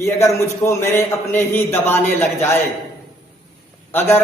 کہ اگر مجھ کو میرے اپنے ہی دبانے لگ جائے، اگر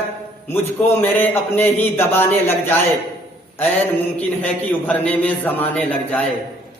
مجھ کو میرے اپنے ہی دبانے لگ جائے، عین ممکن ہے کہ ابھرنے میں زمانے لگ جائے،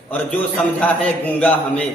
اور جو سمجھا ہے گونگا ہمیں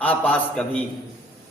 آ پاس کبھی،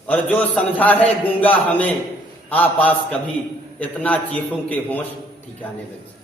اور جو سمجھا ہے گونگا ہمیں آ پاس کبھی، اتنا چیخوں کے ہوش ٹھکانے لگ جائے۔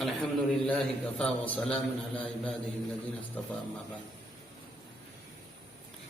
الحمد لله كفى وسلام على عباده الذين اصطفى، أما بعد.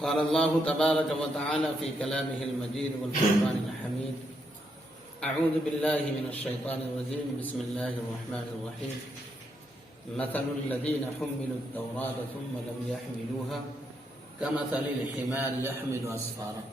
قال الله تبارك وتعالى في كلامه المجيد والفرقان الحميد: أعوذ بالله من الشيطان الرجيم، بسم الله الرحمن الرحيم. مثل الذين حملوا التوراة ثم لم يحملوها كمثل الحمار يحمل أسفارا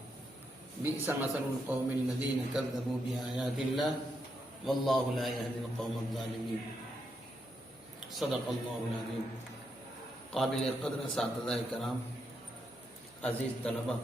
بئس مثل القوم الذين كذبوا بآيات الله والله لا يهدي القوم الظالمين. صدق اللہ العظیم. قابل قدر اساتذہ کرام، عزیز طلبہ،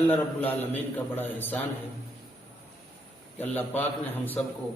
اللہ رب العالمین کا بڑا احسان ہے کہ اللہ پاک نے ہم سب کو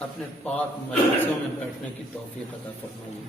اپنے پاک مجلسوں میں بیٹھنے کی توفیق عطا فرمائی،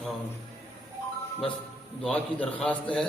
اور بس دعا کی درخواست ہے،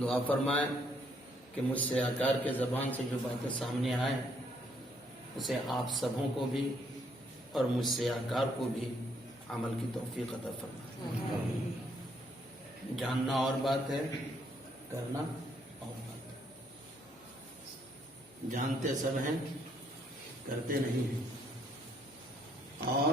دعا فرمائیں کہ مجھ سے آکار کے زبان سے جو باتیں سامنے آئیں اسے آپ سبوں کو بھی اور مجھ سے آکار کو بھی عمل کی توفیق عطا فرمائیں۔ جاننا اور بات ہے، کرنا اور بات ہے۔ جانتے سب ہیں، کرتے نہیں ہیں، اور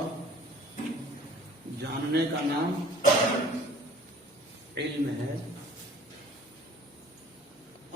جاننے کا نام علم ہے،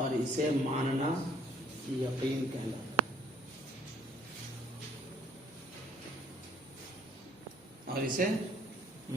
اور اسے ماننا یقین کہلاتا ہے، اور اسے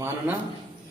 ماننا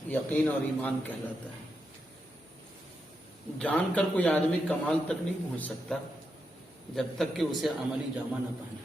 یقین اور ایمان کہلاتا ہے۔ جان کر کوئی آدمی کمال تک نہیں پہنچ سکتا جب تک کہ اسے عملی جامہ نہ پہنے۔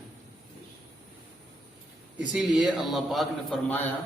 اسی لیے اللہ پاک نے فرمایا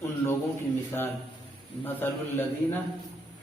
ان لوگوں کی مثال، مثل الذین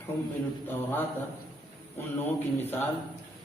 حملوا التوراۃ، ان لوگوں کی مثال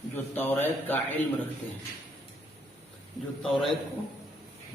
جو توریت کا علم رکھتے ہیں، جو توریت کو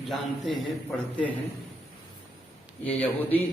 جانتے ہیں، پڑھتے ہیں۔ یہ یہودی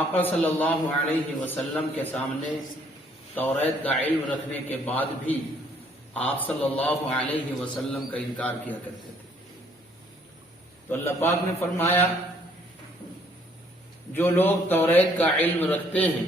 آقا صلی اللہ علیہ وسلم کے سامنے توریت کا علم رکھنے کے بعد بھی آپ صلی اللہ علیہ وسلم کا انکار کیا کرتے تھے۔ تو اللہ پاک نے فرمایا جو لوگ توریت کا علم رکھتے ہیں،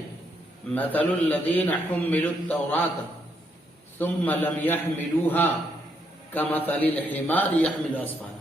مثل الذین حملوا التوراۃ ثم لم يحملوها كمثل الحمار يحمل اسفارا،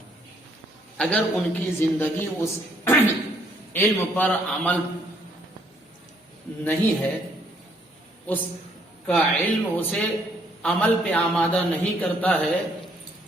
اگر ان کی زندگی اس علم پر عمل نہیں ہے، اس کا علم اسے عمل پہ آمادہ نہیں کرتا ہے،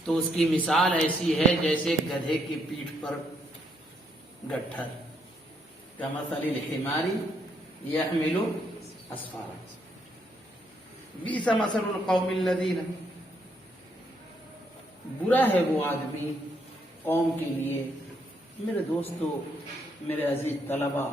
تو اس کی مثال ایسی ہے جیسے گدھے کی پیٹھ پر گٹھر، كمثل الحمار يحمل اسفارا بئس مثل القوم الذین، برا ہے وہ آدمی قوم کے لیے۔ میرے دوستو، میرے عزیز طلبہ،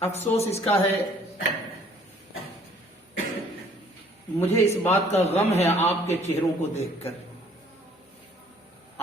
افسوس اس کا ہے، مجھے اس بات کا غم ہے آپ کے چہروں کو دیکھ کر۔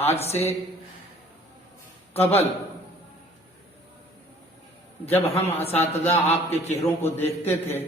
آج سے قبل جب ہم اساتذہ آپ کے چہروں کو دیکھتے تھے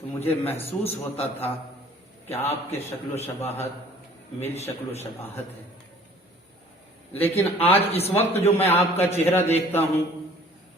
تو مجھے محسوس ہوتا تھا کہ آپ کے شکل و شباہت میری شکل و شباہت ہے، لیکن آج اس وقت جو میں آپ کا چہرہ دیکھتا ہوں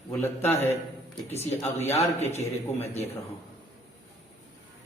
وہ لگتا ہے کہ کسی اغیار کے چہرے کو میں دیکھ رہا ہوں۔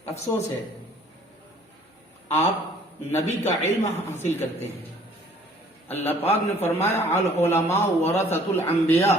افسوس ہے، آپ نبی کا علم حاصل کرتے ہیں۔ اللہ پاک نے فرمایا العلماء ورثۃ الانبیاء،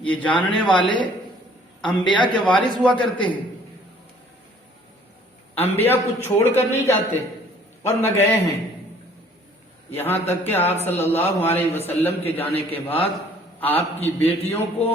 یہ جاننے والے انبیاء کے وارث ہوا کرتے ہیں۔ انبیاء کچھ چھوڑ کر نہیں جاتے اور نہ گئے ہیں، یہاں تک کہ آپ صلی اللہ علیہ وسلم کے جانے کے بعد آپ کی بیٹیوں کو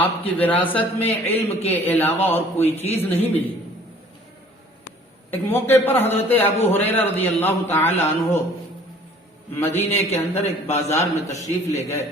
آپ کی وراثت میں علم کے علاوہ اور کوئی چیز نہیں ملی۔ ایک موقع پر حضرت ابو ہریرہ رضی اللہ تعالی عنہ مدینے کے اندر ایک بازار میں تشریف لے گئے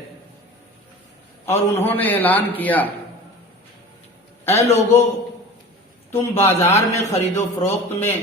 اور انہوں نے اعلان کیا، اے لوگو، تم بازار میں خرید و فروخت میں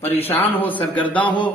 پریشان ہو، سرگرداں ہو،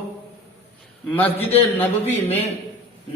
مسجد نبوی میں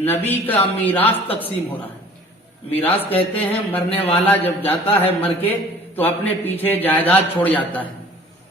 نبی کا میراث تقسیم ہو رہا ہے۔ میراث کہتے ہیں مرنے والا جب جاتا ہے مر کے تو اپنے پیچھے جائیداد چھوڑ جاتا ہے،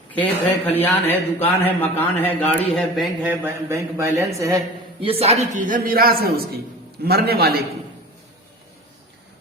کھیت ہے، کھلیان ہے، دکان ہے، مکان ہے، گاڑی ہے، بینک بیلنس ہے، یہ ساری چیزیں میراث ہیں اس کی، مرنے والے کی۔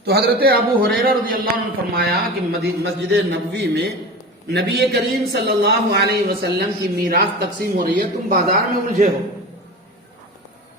تو حضرت ابو ہریرہ رضی اللہ عنہ نے فرمایا کہ مسجد نبوی میں نبی کریم صلی اللہ علیہ وسلم کی میراث تقسیم ہو رہی ہے، تم بازار میں الجھے ہو۔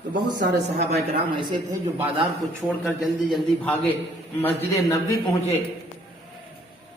تو بہت سارے صحابہ کرام ایسے تھے جو بازار کو چھوڑ کر جلدی جلدی بھاگے، مسجد نبوی پہنچے۔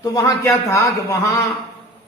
تو وہاں کیا تھا کہ وہاں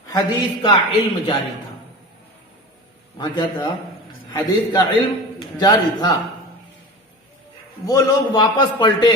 حدیث کا علم جاری تھا۔ وہاں کیا تھا؟ حدیث کا علم جاری تھا۔ وہ لوگ واپس پلٹے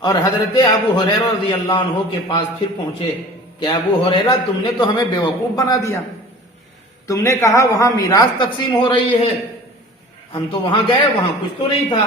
اور حضرت ابو ہریرہ رضی اللہ عنہ کے پاس پھر پہنچے کہ ابو ہریرہ تم نے تو ہمیں بیوقوف بنا دیا، تم نے کہا وہاں میراث تقسیم ہو رہی ہے، ہم تو وہاں گئے، وہاں کچھ تو نہیں تھا۔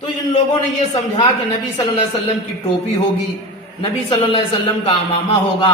تو ان لوگوں نے یہ سمجھا کہ نبی صلی اللہ علیہ وسلم کی ٹوپی ہوگی، نبی صلی اللہ علیہ وسلم کا عمامہ ہوگا،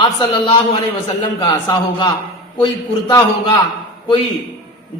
آپ صلی اللہ علیہ وسلم کا عصا ہوگا، کوئی کرتا ہوگا، کوئی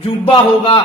جبہ ہوگا،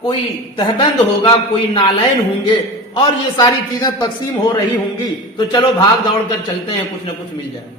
کوئی تہبند ہوگا، کوئی نالین ہوں گے، اور یہ ساری چیزیں تقسیم ہو رہی ہوں گی، تو چلو بھاگ دوڑ کر چلتے ہیں، کچھ نہ کچھ مل جائے۔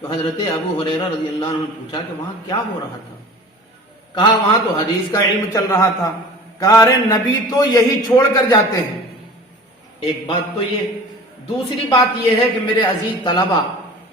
تو حضرت ابو ہریرہ رضی اللہ عنہ نے پوچھا کہ وہاں کیا ہو رہا تھا؟ کہا وہاں تو حدیث کا علم چل رہا تھا۔ کہا ارے نبی تو یہی چھوڑ کر جاتے ہیں۔ ایک بات تو یہ، دوسری بات یہ ہے کہ میرے عزیز طلبہ،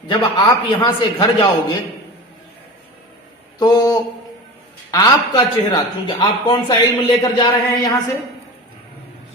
جب آپ یہاں سے گھر جاؤ گے تو آپ کا چہرہ، چونکہ آپ کون سا علم لے کر جا رہے ہیں یہاں سے؟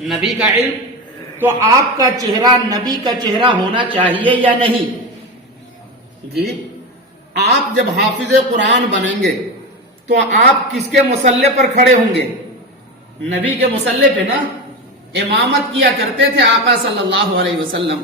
نبی کا علم، تو آپ کا چہرہ نبی کا چہرہ ہونا چاہیے یا نہیں؟ جی، آپ جب حافظ قرآن بنیں گے تو آپ کس کے مصلی پر کھڑے ہوں گے؟ نبی کے مصلی پہ نا۔ امامت کیا کرتے تھے آقا صلی اللہ علیہ وسلم،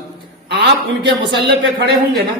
آپ ان کے مصلی پہ کھڑے ہوں گے نا،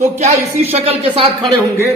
تو کیا اسی شکل کے ساتھ کھڑے ہوں گے؟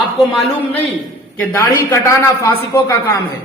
آپ کو معلوم نہیں کہ داڑھی کٹانا فاسقوں کا کام ہے،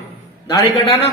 داڑھی کٹانا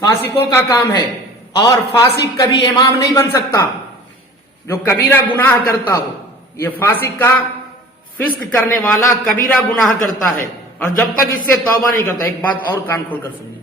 فاسقوں کا کام ہے، اور فاسق کبھی امام نہیں بن سکتا جو کبیرہ گناہ کرتا ہو۔ یہ فاسق کا، فسق کرنے والا کبیرہ گناہ کرتا ہے، اور جب تک اس سے توبہ نہیں کرتا۔ ایک بات اور کان کھول کر سن لیجیے،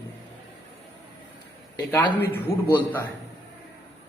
ایک آدمی جھوٹ بولتا ہے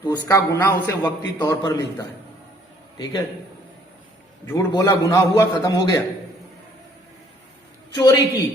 تو اس کا گناہ اسے وقتی طور پر ملتا ہے، ٹھیک ہے؟ جھوٹ بولا، گناہ ہوا، ختم ہو گیا۔ چوری کی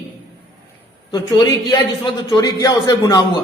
تو چوری کیا، جس وقت چوری کیا اسے گناہ ہوا۔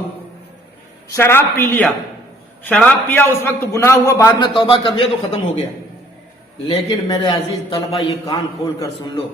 شراب پی لیا، شراب پیا اس وقت گناہ ہوا، بعد میں توبہ کر لیا تو ختم ہو گیا۔ لیکن میرے عزیز طلبہ یہ کان کھول کر سن لو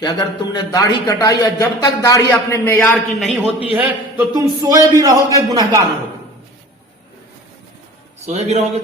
کہ اگر تم نے داڑھی کٹائی ہے، جب تک داڑھی اپنے معیار کی نہیں ہوتی ہے تو تم سوئے بھی رہو گے، گنہگار رہو گے، سوئے بھی رہو گے۔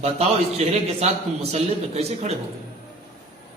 بتاؤ اس چہرے کے ساتھ تم مصلی پہ کیسے کھڑے ہو گے؟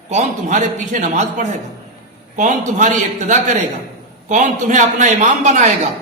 کون تمہارے پیچھے نماز پڑھے گا؟ کون تمہاری اقتدا کرے گا؟ کون تمہیں اپنا امام بنائے گا؟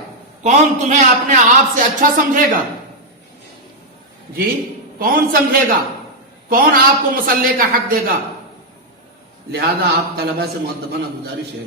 کون تمہیں اپنے آپ سے اچھا سمجھے گا؟ جی، کون سمجھے گا؟ کون آپ کو مصلی کا حق دے گا؟ لہذا آپ طلبہ سے مؤدبانہ گزارش ہے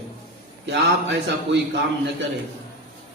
کہ آپ ایسا کوئی کام نہ کریں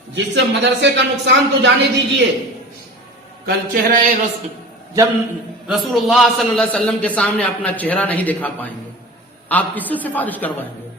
جس سے مدرسے کا نقصان تو جانے دیجئے۔ کل چہرہ جب رسول اللہ صلی اللہ علیہ وسلم کے سامنے اپنا چہرہ نہیں دکھا پائیں گے، آپ کس سے سفارش کروائیں گے؟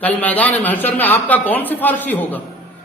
کل میدان محشر میں آپ کا کون سفارشی ہوگا؟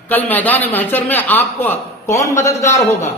کل میدان محشر میں آپ کو کون مددگار ہوگا؟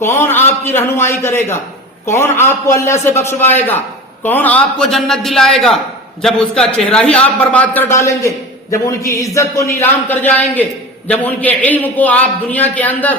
کون آپ کی رہنمائی کرے گا؟ کون آپ کو اللہ سے بخشوائے گا؟ کون آپ کو جنت دلائے گا؟ جب اس کا چہرہ ہی آپ برباد کر ڈالیں گے، جب ان کی عزت کو نیلام کر جائیں گے، جب ان کے علم کو آپ دنیا کے اندر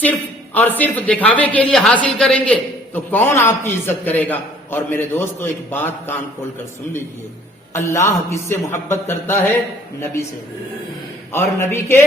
صرف اور صرف دکھاوے کے لیے حاصل کریں گے، تو کون آپ کی عزت کرے گا؟ اور میرے دوستو ایک بات کان کھول کر سن لیجئے، اللہ کس سے محبت کرتا ہے؟ نبی سے، اور نبی کے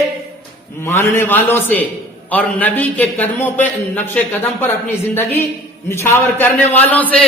ماننے والوں سے، اور نبی کے قدموں پہ، نقش قدم پر اپنی زندگی نچھاور کرنے والوں سے،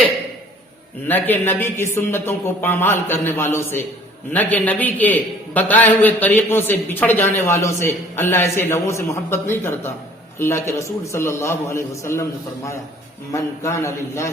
نہ کہ نبی کی سنتوں کو پامال کرنے والوں سے، نہ کہ نبی کے بتائے ہوئے طریقوں سے بچھڑ جانے والوں سے۔ اللہ ایسے لوگوں سے محبت نہیں کرتا۔ اللہ کے رسول صلی اللہ علیہ وسلم نے فرمایا، من کان للہ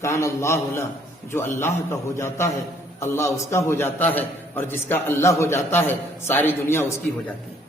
کان اللہ لہ، جو اللہ کا ہو جاتا ہے اللہ اس کا ہو جاتا ہے، اور جس کا اللہ ہو جاتا ہے ساری دنیا اس کی ہو جاتی ہے۔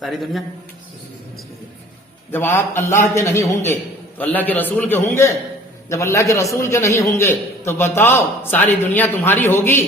ساری دنیا، جب آپ اللہ کے نہیں ہوں گے تو اللہ کے رسول کے ہوں گے؟ جب اللہ کے رسول کے نہیں ہوں گے تو بتاؤ ساری دنیا تمہاری ہوگی؟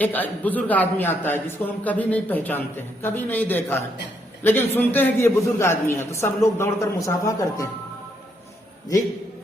ایک بزرگ آدمی آتا ہے جس کو ہم کبھی نہیں پہچانتے ہیں، کبھی نہیں دیکھا ہے، لیکن سنتے ہیں کہ یہ بزرگ آدمی ہے تو سب لوگ دوڑ کر مصافحہ کرتے ہیں۔ جی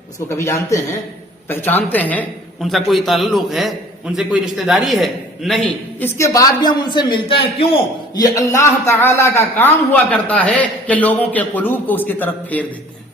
اس کو کبھی جانتے ہیں، پہچانتے ہیں، ان سے کوئی تعلق ہے، ان سے کوئی رشتہ داری ہے؟ نہیں۔ اس کے بعد بھی ہم ان سے ملتے ہیں، کیوں؟ یہ اللہ تعالی کا کام ہوا کرتا ہے کہ لوگوں کے قلوب کو اس کی طرف پھیر دیتے ہیں،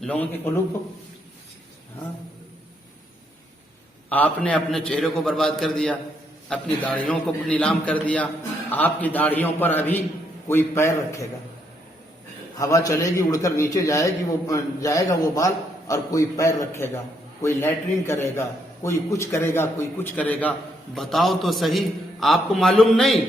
لوگوں کے قلوب کو۔ آپ نے اپنے چہرے کو برباد کر دیا، اپنی داڑھیوں کو نیلام کر دیا۔ آپ کی داڑھیوں پر ابھی کوئی پیر رکھے گا، ہوا چلے گی اڑ کر نیچے جائے گا وہ بال، اور کوئی پیر رکھے گا، کوئی لیٹرین کرے گا، کوئی کچھ کرے گا، کوئی کچھ کرے گا۔ بتاؤ تو صحیح، آپ کو معلوم نہیں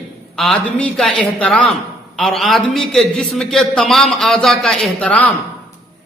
آدمی کا احترام اور آدمی کے جسم کے تمام اعضاء کا احترام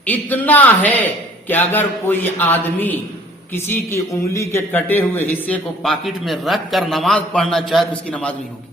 اتنا ہے کہ اگر کوئی آدمی کسی کی انگلی کے کٹے ہوئے حصے کو پاکٹ میں رکھ کر نماز پڑھنا چاہے تو اس کی نماز نہیں ہوگی۔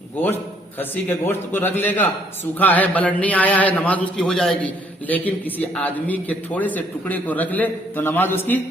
گوشت، کھسی کے گوشت کو رکھ لے گا، سوکھا ہے، بلڈ نہیں آیا ہے، نماز اس کی ہو جائے گی، لیکن کسی آدمی کے تھوڑے سے ٹکڑے کو رکھ لے تو نماز اس کی۔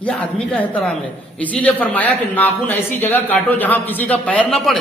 یہ آدمی کا احترام ہے۔ اسی لیے فرمایا کہ ناخن ایسی جگہ کاٹو جہاں کسی کا پیر نہ پڑے،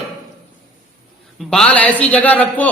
بال ایسی جگہ رکھو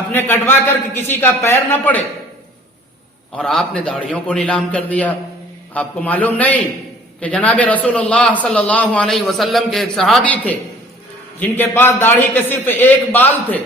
اپنے کٹوا کر کہ کسی کا پیر نہ پڑے۔ اور آپ نے داڑھیوں کو نیلام کر دیا۔ آپ کو معلوم نہیں کہ جناب رسول اللہ صلی اللہ علیہ وسلم کے ایک صحابی تھے جن کے پاس داڑھی کے صرف ایک بال تھے۔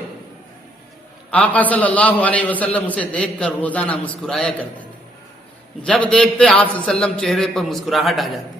آقا صلی اللہ علیہ وسلم اسے دیکھ کر روزانہ مسکرایا کرتے تھے۔ جب دیکھتے آپ صلی اللہ علیہ وسلم چہرے پر مسکراہٹ آ جاتی،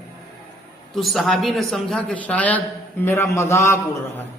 تو صحابی نے سمجھا کہ شاید میرا مذاق اڑ رہا ہے،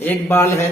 ایک بال ہے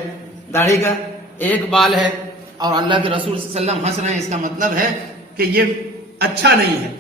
داڑھی کا، ایک بال ہے، اور اللہ کے رسول صلی اللہ علیہ وسلم ہنس رہے ہیں، اس کا مطلب ہے کہ یہ اچھا نہیں ہے۔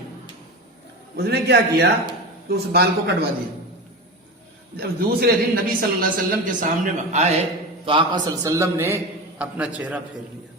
اس نے کیا کیا کہ اس بال کو کٹوا دیا۔ جب دوسرے دن نبی صلی اللہ علیہ وسلم کے سامنے آئے تو آقا صلی اللہ علیہ وسلم نے اپنا چہرہ پھیر لیا۔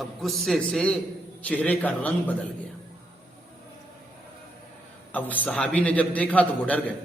اب غصے سے چہرے کا رنگ بدل گیا۔ اب اس صحابی نے جب دیکھا تو وہ ڈر گئے۔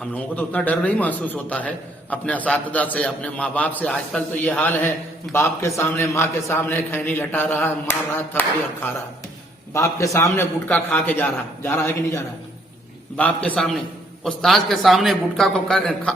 ہم لوگوں کو تو اتنا ڈر نہیں محسوس ہوتا ہے اپنے اساتذہ سے، اپنے ماں باپ سے۔ آج کل تو یہ حال ہے، باپ کے سامنے، ماں کے سامنے کھینی لٹا رہا ہے، مار رہا ہے تھپڑی اور کھا رہا ہے۔ باپ کے سامنے گٹکا کھا کے جا رہا ہے کہ نہیں جا رہا ہے؟ باپ کے سامنے، استاد کے سامنے گٹکا کو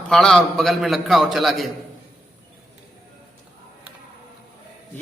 پھاڑا اور بغل میں رکھا اور چلا گیا۔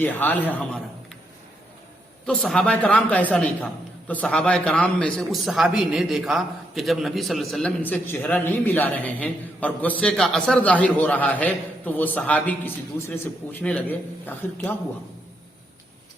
یہ حال ہے ہمارا۔ تو صحابہ کرام کا ایسا نہیں تھا۔ تو صحابہ کرام میں سے اس صحابی نے دیکھا کہ جب نبی صلی اللہ علیہ وسلم ان سے چہرہ نہیں ملا رہے ہیں اور غصے کا اثر ظاہر ہو رہا ہے، تو وہ صحابی کسی دوسرے سے پوچھنے لگے کہ آخر کیا ہوا،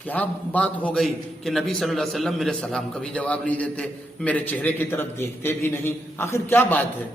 کیا بات ہو گئی کہ نبی صلی اللہ علیہ وسلم میرے سلام کا بھی جواب نہیں دیتے، میرے چہرے کی طرف دیکھتے بھی نہیں، آخر کیا بات ہے؟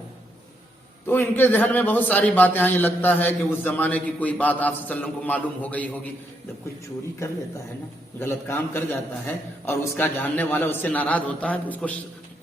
تو ان کے ذہن میں بہت ساری باتیں آئیں۔ لگتا ہے کہ اس زمانے کی کوئی بات آپ صلی اللہ علیہ وسلم کو معلوم ہو گئی ہوگی۔ جب کوئی چوری کر لیتا ہے نا، غلط کام کر جاتا ہے اور اس کا جاننے والا اس سے ناراض ہوتا ہے تو اس کو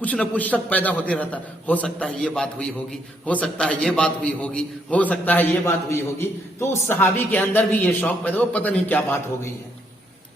کچھ نہ کچھ شک پیدا ہوتے رہتا ہے، ہو سکتا ہے یہ بات ہوئی ہوگی، ہو سکتا ہے یہ بات ہوئی ہوگی، ہو سکتا ہے یہ بات ہوئی ہوگی۔ تو اس صحابی کے اندر بھی یہ شوق پیدا ہو، پتہ نہیں کیا بات ہو گئی ہے۔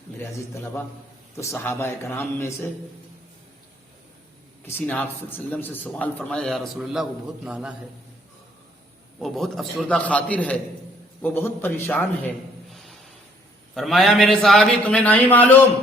میرے عزیز طلبہ، تو صحابہ کرام میں سے کسی نے آپ صلی اللہ علیہ وسلم سے سوال فرمایا، یا رسول اللہ وہ بہت نالا ہے، وہ بہت افسردہ خاطر ہے، وہ بہت پریشان ہے۔ فرمایا میرے صحابی تمہیں نہیں معلوم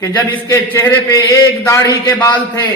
کہ جب اس کے چہرے پہ ایک داڑھی کے بال تھے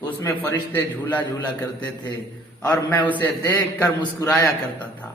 تو اس میں فرشتے جھولا جھولا کرتے تھے اور میں اسے دیکھ کر مسکرایا کرتا تھا۔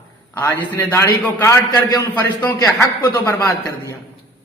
آج اس نے داڑھی کو کاٹ کر کے ان فرشتوں کے حق کو تو برباد کر دیا۔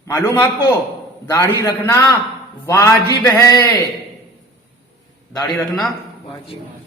معلوم آپ کو داڑھی رکھنا واجب ہے، داڑھی رکھنا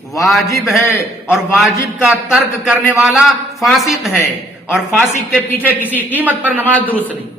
واجب ہے، اور واجب کا ترک کرنے والا فاسق ہے، اور فاسق کے پیچھے کسی قیمت پر نماز درست نہیں۔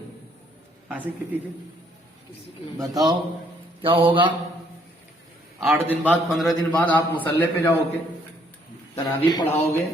فاسق کے پیچھے بتاؤ کیا ہوگا؟ 8 دن بعد 15 دن بعد آپ مصلی پہ جاؤ گے، تراویح پڑھاؤ گے،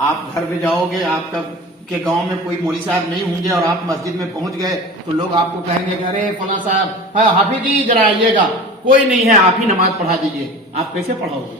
آپ گھر پہ جاؤ گے، آپ کا کہ گاؤں میں کوئی مولوی صاحب نہیں ہوں گے اور آپ مسجد میں پہنچ گئے تو لوگ آپ کو کہیں گے کہ ارے فلاں صاحب حافظ جی ذرا آئیے گا، کوئی نہیں ہے، آپ ہی نماز پڑھا دیجئے۔ آپ کیسے پڑھاؤ گے؟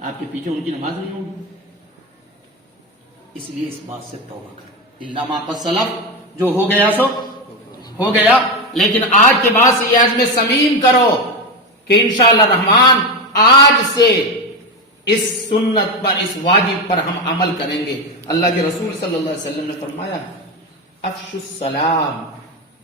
آپ کے پیچھے ان کی نماز نہیں ہوگی۔ اس لیے اس بات سے توبہ کرو، الا ما قد سلف، جو ہو گیا سو ہو گیا، لیکن آج کے بعد سے یہ عزم سمیم کرو کہ انشاءاللہ رحمان آج سے اس سنت پر، اس واجب پر ہم عمل کریں گے۔ اللہ کے رسول صلی اللہ علیہ وسلم نے فرمایا افشوا السلام،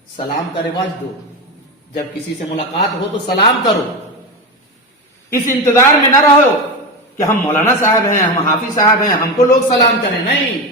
سلام کا رواج دو. جب کسی سے ملاقات ہو تو سلام کرو. اس انتظار میں نہ رہو کہ ہم مولانا صاحب ہیں، ہم حافظ صاحب ہیں، ہم کو لوگ سلام کریں. نہیں،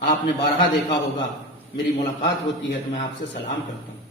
آپ نے بارہا دیکھا ہوگا میری ملاقات ہوتی ہے تو میں آپ سے سلام کرتا ہوں،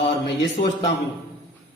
اور میں یہ سوچتا ہوں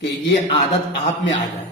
کہ یہ عادت آپ میں آ جائے.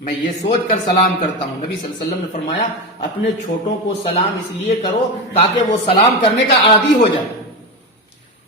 میں یہ سوچ کر سلام کرتا ہوں. نبی صلی اللہ علیہ وسلم نے فرمایا اپنے چھوٹوں کو سلام اس لیے کرو تاکہ وہ سلام کرنے کا عادی ہو جائے.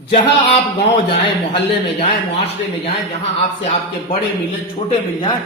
جہاں آپ گاؤں جائیں، محلے میں جائیں، معاشرے میں جائیں، جہاں آپ سے آپ کے بڑے ملیں، چھوٹے مل جائیں،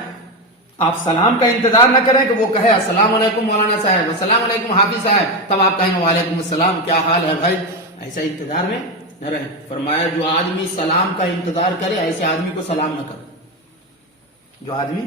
آپ سلام کا انتظار نہ کریں کہ وہ کہے السلام علیکم مولانا صاحب، السلام علیکم حافظ صاحب، تب آپ کہیں وعلیکم السلام، کیا حال ہے بھائی. ایسا انتظار میں نہ رہیں. فرمایا جو آدمی سلام کا انتظار کرے ایسے آدمی کو سلام نہ کرے. جو آدمی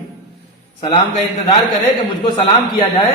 سلام کا انتظار کرے کہ مجھ کو سلام کیا جائے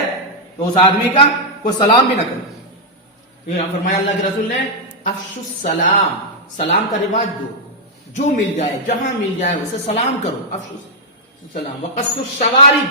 تو اس آدمی کا کوئی سلام بھی نہ کرے. یہ فرمایا اللہ کے رسول نے افشوا السلام، سلام کا رواج دو. جو مل جائے، جہاں مل جائے اسے سلام کرو. افشوا السلام. وقصوا الشوارب،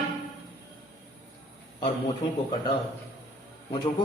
اور مونچھوں کو کٹاؤ، مونچھوں کو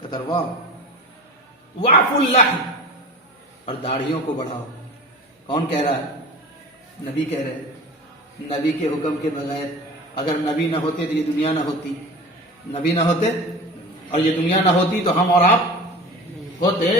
کترواؤ. واعفوا اللحم، اور داڑھیوں کو بڑھاؤ. کون کہہ رہا ہے؟ نبی کہہ رہے ہیں. نبی کے حکم کے بغیر اگر نبی نہ ہوتے تو یہ دنیا نہ ہوتی، نبی نہ ہوتے اور یہ دنیا نہ ہوتی تو ہم اور آپ ہوتے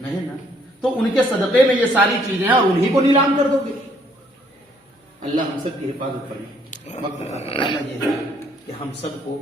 نہیں نا. تو ان کے صدقے میں یہ ساری چیزیں ہیں اور انہی کو نیلام کر دو گے. اللہ ہم سب کی حفاظت فرمائے. وقت کا کہنا یہ ہے کہ ہم سب کو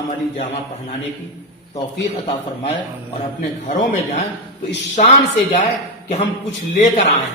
عملی جامہ پہنانے کی توفیق عطا فرمائے اور اپنے گھروں میں جائیں تو اس شان سے جائیں کہ ہم کچھ لے کر آئیں.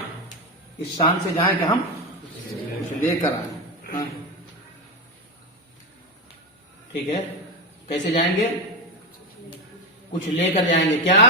اس شان سے جائیں کہ ہم کچھ لے کر آئیں. ہاں ٹھیک ہے. کیسے جائیں گے؟ کچھ لے کر جائیں گے. کیا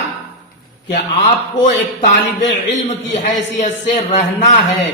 کہ آپ کو ایک طالب علم کی حیثیت سے رہنا ہے،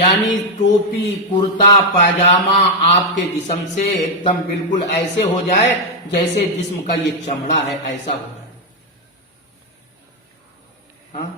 یعنی ٹوپی کرتا پاجامہ آپ کے جسم سے ایک دم بالکل ایسے ہو جائے جیسے جسم کا یہ چمڑا ہے، ایسا ہو جائے. ہاں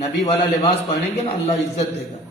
نبی والا لباس پہنیں گے نا اللہ عزت دے گا.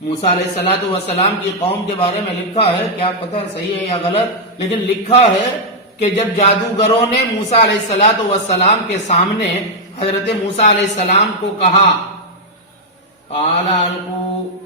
موسیٰ علیہ الصلوۃ والسلام کی قوم کے بارے میں لکھا ہے، کیا پتہ صحیح ہے یا غلط، لیکن لکھا ہے کہ جب جادوگروں نے موسیٰ علیہ الصلوۃ والسلام کے سامنے حضرت موسیٰ علیہ السلام کو کہا قال القوا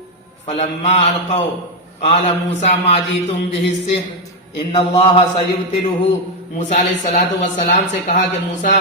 فلما القوا قال موسیٰ ما جئتم به السحر ان اللہ سیبطلہ. موسیٰ علیہ الصلوۃ والسلام سے کہا کہ موسیٰ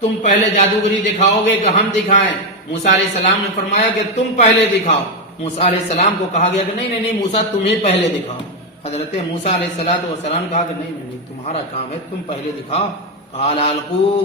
تم پہلے جادوگری دکھاؤ گے کہ ہم دکھائیں؟ موسیٰ علیہ السلام نے فرمایا کہ تم پہلے دکھاؤ. موسیٰ علیہ السلام کو کہا گیا کہ نہیں موسیٰ تمہیں پہلے دکھاؤ. حضرت موسیٰ علیہ السلام نے کہا کہ نہیں تمہارا کام ہے، تم پہلے دکھاؤ. قال القوا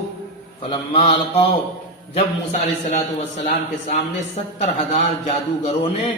فلما القوا. جب موسیٰ علیہ السلام کے سامنے 70,000 جادوگروں نے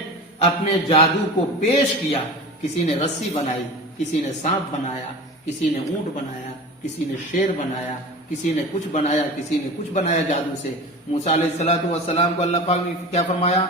اپنے جادو کو پیش کیا، کسی نے رسی بنائی، کسی نے سانپ بنایا، کسی نے اونٹ بنایا، کسی نے شیر بنایا، کسی نے کچھ بنایا، کسی نے کچھ بنایا جادو سے. موسیٰ علیہ السلام کو اللہ پاک نے کیا فرمایا؟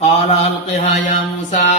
قال القها یا موسیٰ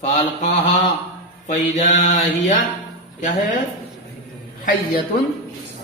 فالقاها فاذا هي کیا ہے حیۃ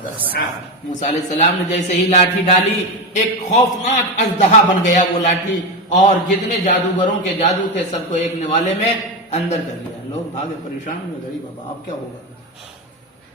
تسعى. موسیٰ علیہ السلام نے جیسے ہی لاٹھی ڈالی ایک خوفناک اژدہا بن گیا وہ لاٹھی، اور جتنے جادوگروں کے جادو تھے سب کو ایک نوالے میں اندر کر لیا. لوگ بھاگے پریشان ہوئے، غریب بابا اب کیا ہوگا،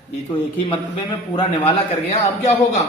یہ تو ایک ہی مرتبے میں پورا نوالا کر گیا، اب کیا ہوگا.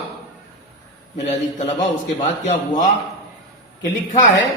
میرے عزیز طلبہ اس کے بعد کیا ہوا کہ لکھا ہے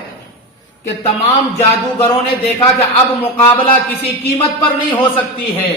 کہ تمام جادوگروں نے دیکھا کہ اب مقابلہ کسی قیمت پر نہیں ہو سکتی ہے،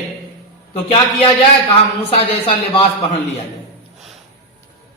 تو کیا کیا جائے؟ کہا موسیٰ جیسا لباس پہن لیا جائے.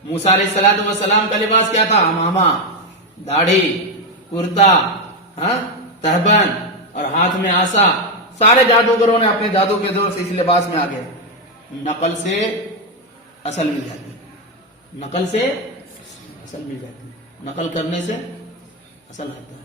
موسیٰ علیہ السلام کا لباس کیا تھا؟ امامہ، داڑھی، کرتا، تہبند اور ہاتھ میں عصا. سارے جادوگروں نے اپنے جادو کے زور سے اس لباس میں آ گئے. نقل سے اصل مل جاتی، نقل سے اصل مل جاتی، نقل کرنے سے اصل آتا ہے.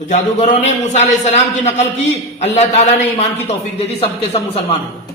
تو جادوگروں نے موسیٰ علیہ السلام کی نقل کی، اللہ تعالیٰ نے ایمان کی توفیق دے دی، سب کے سب مسلمان ہو گئے.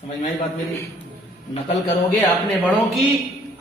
سمجھ میں آئی بات میری؟ نقل کرو گے اپنے بڑوں کی،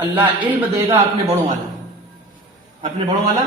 اللہ علم دے گا اپنے بڑوں والا، اپنے بڑوں والا.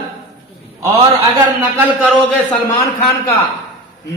اور اگر نقل کرو گے سلمان خان کا،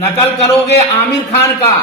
نقل کرو گے عامر خان کا،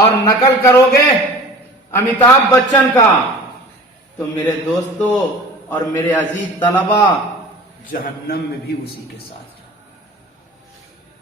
اور نقل کرو گے امیتابھ بچن کا، تو میرے دوستو اور میرے عزیز طلبہ جہنم میں بھی اسی کے ساتھ.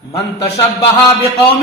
من تشبہ بقوم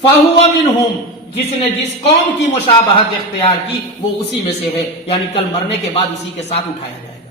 فہو منہم. جس نے جس قوم کی مشابہت اختیار کی وہ اسی میں سے ہے، یعنی کل مرنے کے بعد اسی کے ساتھ اٹھایا جائے گا،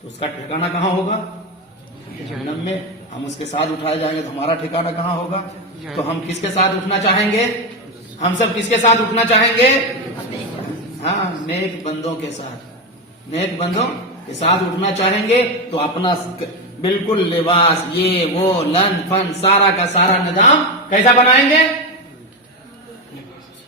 تو اس کا ٹھکانہ کہاں ہوگا؟ جہنم میں۔ ہم اس کے ساتھ اٹھائے جائیں گے تو ہمارا ٹھکانہ کہاں ہوگا؟ تو ہم کس کے ساتھ اٹھنا چاہیں گے؟ ہم سب کس کے ساتھ اٹھنا چاہیں گے؟ ہاں، نیک بندوں کے ساتھ، نیک بندوں کے ساتھ اٹھنا چاہیں گے تو اپنا بالکل لباس یہ وہ لن فن سارا کا سارا نظام کیسا بنائیں گے؟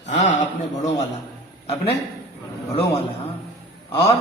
ہاں، اپنے بڑوں والا، اپنے بڑوں والا، ہاں، اور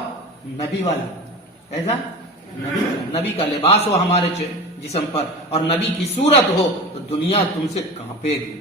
نبی والا، کیسا؟ نبی کا لباس ہو ہمارے جسم پر اور نبی کی صورت ہو تو دنیا تم سے کانپے گی،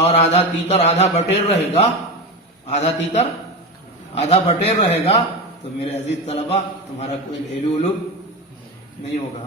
اور آدھا تیتر آدھا بٹیر رہے گا، آدھا تیتر آدھا بٹیر رہے گا تو میرے عزیز طلبہ تمہارا کوئی ویلو نہیں ہوگا۔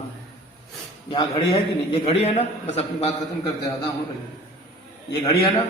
یہاں گھڑی ہے کہ نہیں؟ یہ گھڑی ہے نا، بس اپنی بات ختم کرتے، آدھا ہو رہی، یہ گھڑی ہے نا،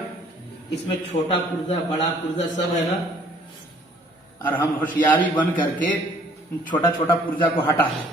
اس میں چھوٹا پرزہ بڑا پرزہ سب ہے نا، اور ہم ہوشیاری بن کر کے چھوٹا چھوٹا پرزہ کو ہٹا ہے،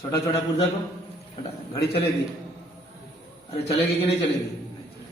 چھوٹا چھوٹا پرزہ کو ہٹا، گھڑی چلے گی؟ ارے چلے گی کہ نہیں چلے گی؟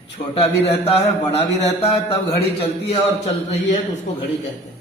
چھوٹا بھی رہتا ہے بڑا بھی رہتا ہے تب گھڑی چلتی ہے، اور چل رہی ہے تو اس کو گھڑی کہتے ہیں،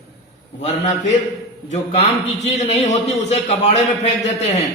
ورنہ پھر جو کام کی چیز نہیں ہوتی اسے کباڑے میں پھینک دیتے ہیں۔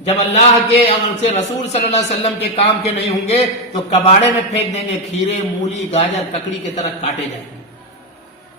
جب اللہ کے اور سے رسول صلی اللہ علیہ وسلم کے کام کے نہیں ہوں گے تو کباڑے میں پھینک دیں گے، کھیرے مولی گاجر ککڑی کی طرح کاٹے جائیں گے۔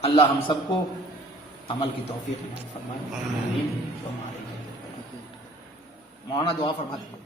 اللہ ہم سب کو عمل کی توفیق فرمائے۔ مولانا دعا فرما دیجیے۔